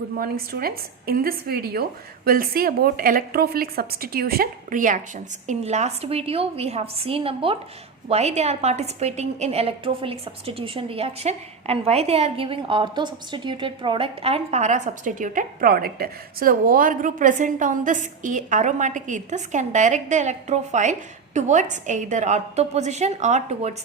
Good morning students. In this video, we'll see about electrophilic substitution reactions. In last video, we have seen about why they are participating in electrophilic substitution reaction and why they are giving ortho substituted product and para substituted product. So the OR group present on this aromatic ethers can direct the electrophile towards either ortho position or towards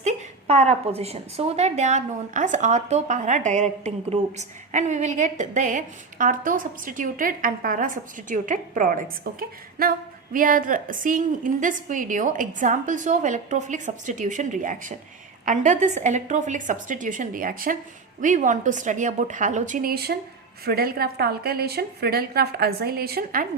the para position, so that they are known as ortho para directing groups, and we will get the ortho substituted and para substituted products. Okay, now we are seeing in this video examples of electrophilic substitution reaction. Under this electrophilic substitution reaction, we want to study about halogenation, Friedel-Crafts alkylation, Friedel-Crafts acylation and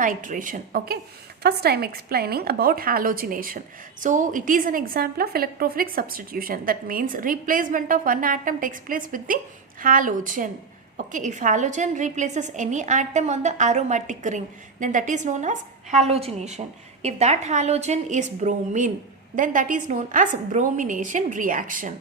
nitration. Okay, first I am explaining about halogenation. So it is an example of electrophilic substitution. That means replacement of one atom takes place with the halogen. Okay, if halogen replaces any atom on the aromatic ring, then that is known as halogenation. If that halogen is bromine, then that is known as bromination reaction.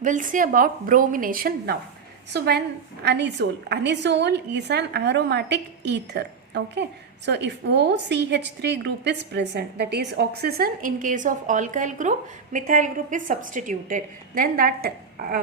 We'll see about bromination now. So when anisole is an aromatic ether. Okay, so if OCH3 group is present, that is oxygen in case of alkyl group, methyl group is substituted, then that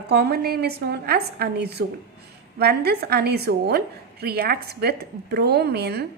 common name is known as anisole. When this anisole reacts with bromine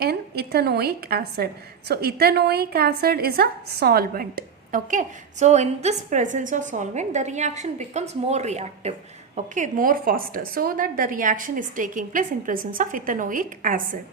in ethanoic acid, so ethanoic acid is a solvent. Okay, so in this presence of solvent, the reaction becomes more reactive. Okay, more faster, so that the reaction is taking place in presence of ethanoic acid.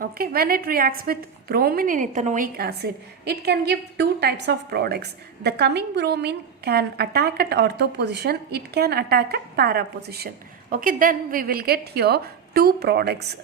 Okay, when it reacts with bromine in ethanoic acid, it can give two types of products. The coming bromine can attack at ortho position, it can attack at para position. Okay, then we will get here two products.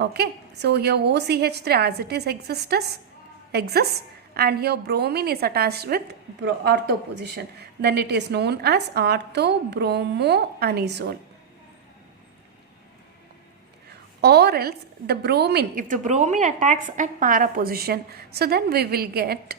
Okay, so here OCH3 as it is exists, and here bromine is attached with ortho position. Then it is known as orthobromoanisole. Or else the bromine, if the bromine attacks at para position, so then we will get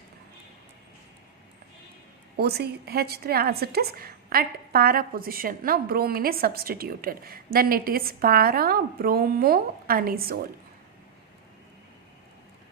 OCH3 as it is at para position. Now bromine is substituted. Then it is para bromoanisole.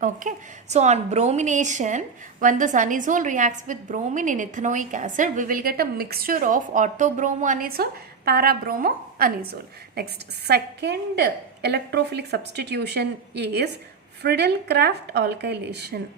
Okay, so on bromination, when this anisole reacts with bromine in ethanoic acid, we will get a mixture of orthobromoanisole, parabromoanisole. Next, second electrophilic substitution is Friedel-Crafts alkylation.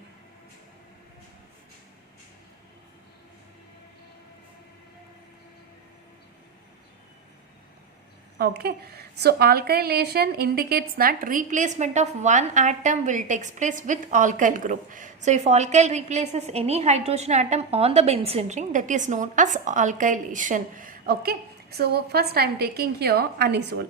Okay, so alkylation indicates that replacement of one atom will take place with alkyl group. So if alkyl replaces any hydrogen atom on the benzene ring, that is known as alkylation. Okay, so first I am taking here anisole,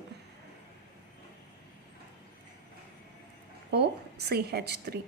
OCH3.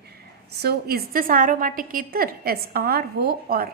So is this aromatic ether? Yes, ROR.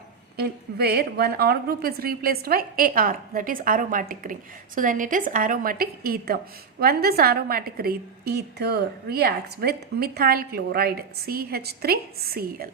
Where one R group is replaced by AR, that is aromatic ring. So then it is aromatic ether. When this aromatic ether reacts with methyl chloride, CH3Cl.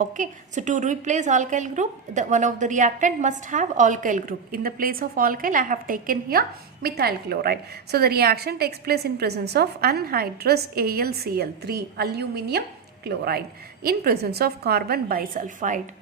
Okay, so to replace alkyl group, one of the reactant must have alkyl group. In the place of alkyl, I have taken here methyl chloride. So the reaction takes place in presence of anhydrous AlCl3, aluminium chloride, in presence of carbon disulfide.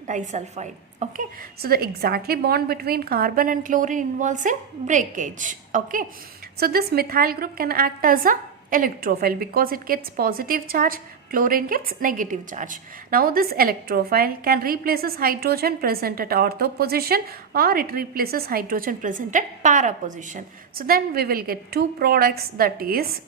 Okay, so the exactly bond between carbon and chlorine involves in breakage. Okay, so this methyl group can act as a electrophile because it gets positive charge, chlorine gets negative charge. Now this electrophile can replaces hydrogen present at ortho position, or it replaces hydrogen present at para position. So then we will get two products, that is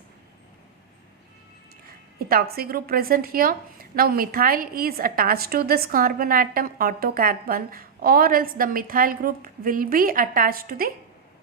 ethoxy group present here. Now methyl is attached to this carbon atom, orthocarbon, or else the methyl group will be attached to the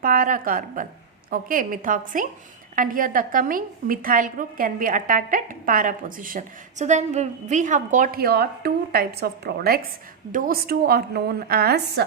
para carbon. Okay, methoxy, and here the coming methyl group can be attacked at para position. So then we have got here two types of products. Those two are known as,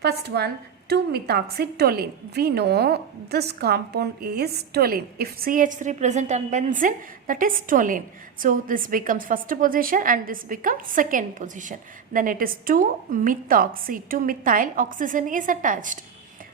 first one, 2-methoxytoluene. We know this compound is toluene. If CH3 present on benzene, that is toluene. So this becomes first position and this becomes second position. Then it is 2-methoxy. To methyl, oxygen is attached.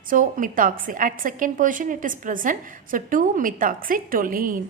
So methoxy at second position it is present. So 2-methoxytoluene.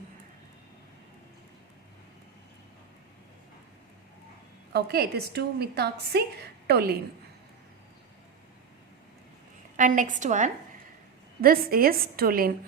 Okay, it is 2-methoxytoluene. And next one, this is toluene.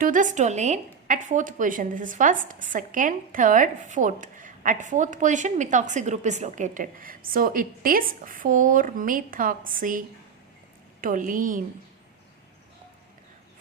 To this toluene at fourth position, this is first, second, third, fourth. At fourth position, methoxy group is located. So it is 4-methoxytoluene.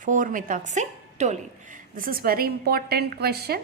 4-methoxytoluene. This is very important question.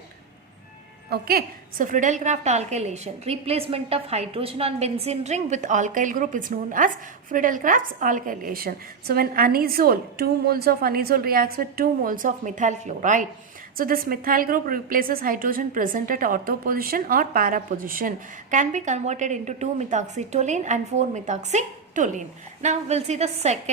Okay, so Friedel-Crafts alkylation, replacement of hydrogen on benzene ring with alkyl group is known as Friedel-Crafts alkylation. So when anisole, 2 moles of anisole reacts with 2 moles of methyl chloride. So this methyl group replaces hydrogen present at ortho position or para position, can be converted into 2-methoxytoluene and 4-methoxytoluene. Now we'll see the third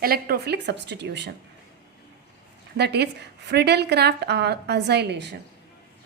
electrophilic substitution. That is Friedel-Crafts acylation.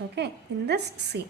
Okay, in this see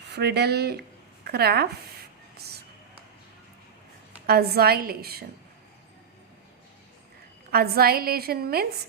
Friedel-Crafts acylation. Acylation means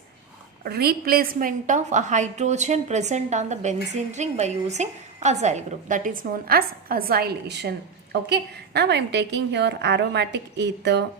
replacement of a hydrogen present on the benzene ring by using acyl group. That is known as acylation. Okay, now I am taking here aromatic ether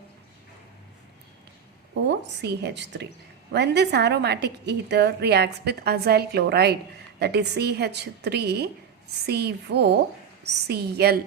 OCH3. When this aromatic ether reacts with acyl chloride, that is CH3COCl,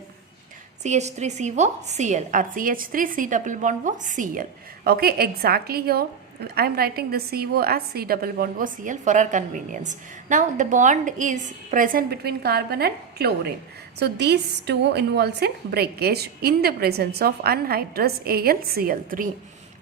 CH3COCl or CH3C double bond O Cl. Okay, exactly here I am writing the CO as C double bond O Cl for our convenience. Now the bond is present between carbon and chlorine. So these two involves in breakage in the presence of anhydrous AlCl3.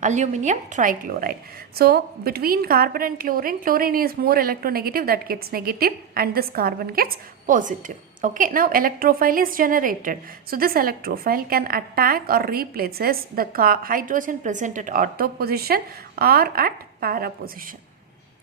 Aluminium trichloride. So between carbon and chlorine, chlorine is more electronegative, that gets negative, and this carbon gets positive. Okay, now electrophile is generated. So this electrophile can attack or replaces the hydrogen present at ortho position or at para position.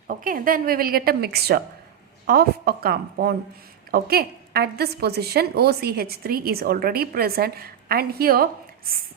Okay, then we will get a mixture of a compound. Okay, at this position OCH3 is already present, and here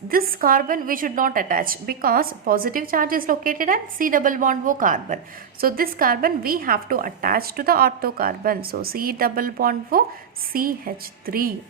this carbon we should not attach because positive charge is located at C double bond O carbon. So this carbon we have to attach to the ortho carbon. So C double bond O CH3.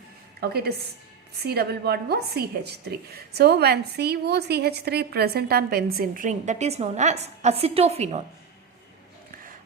Okay, it is C double bond O CH3. So when COCH3 present on benzene ring, that is known as acetophenone.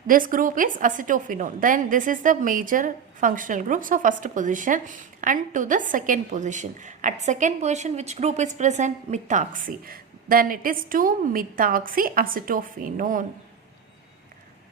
This group is acetophenone. Then this is the major functional group. So first position and to the second position. At second position, which group is present? Methoxy. Then it is 2-methoxyacetophenone.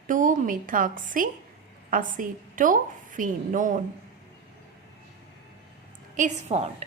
2-methoxyacetophenone is formed.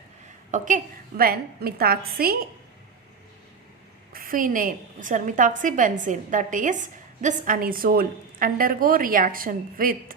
Okay, when methoxybenzene, that is this anisole, undergo reaction with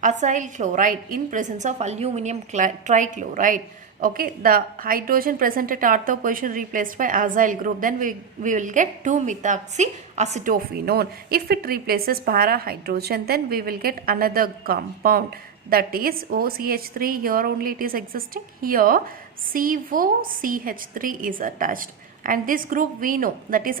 acyl chloride in presence of aluminium trichloride. Okay, the hydrogen present at ortho position replaced by acyl group, then we will get 2-methoxyacetophenone. If it replaces para hydrogen, then we will get another compound, that is OCH3. Here only it is existing. Here COCH3 is attached. And this group we know, that is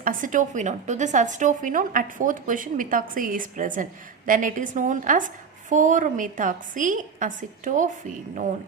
acetophenone. To this acetophenone at fourth position methoxy is present. Then it is known as 4-methoxyacetophenone.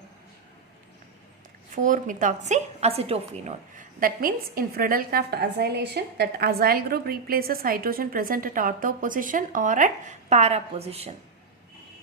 4-methoxyacetophenone. That means in Friedel-Crafts acylation, that acyl group replaces hydrogen present at ortho position or at para position.